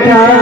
मिठाई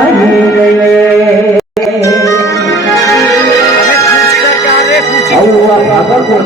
बाबा को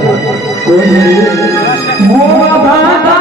मोआ भागा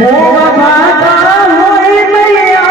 मोआ भागा होई मैया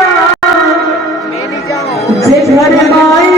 जे घर माई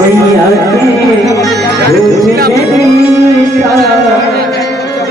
मैया के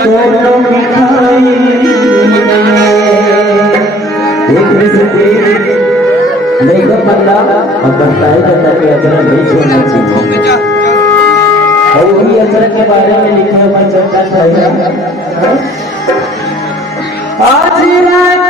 तो मिठाई नहीं तो बंदा और बताए जाता कि अजरक नहीं छोड़ना चाहिए और वही अजरक के बारे में लिखा हुआ चर्चा था आज रात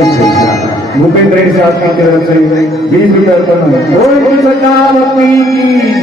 भूपेंद्र रेड्डी साहब की तरफ से 20 रुपये अर्पण बोल सरकार की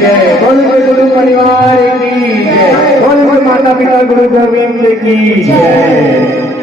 जय, बोल गुरु परिवार की जय, बोल माता पिता गुरु गोविंद की जय।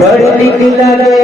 बड़ निक लगे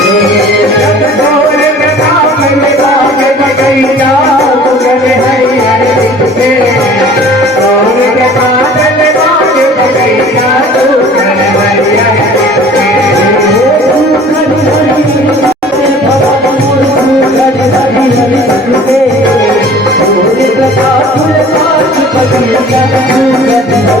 Thank you.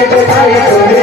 जय जय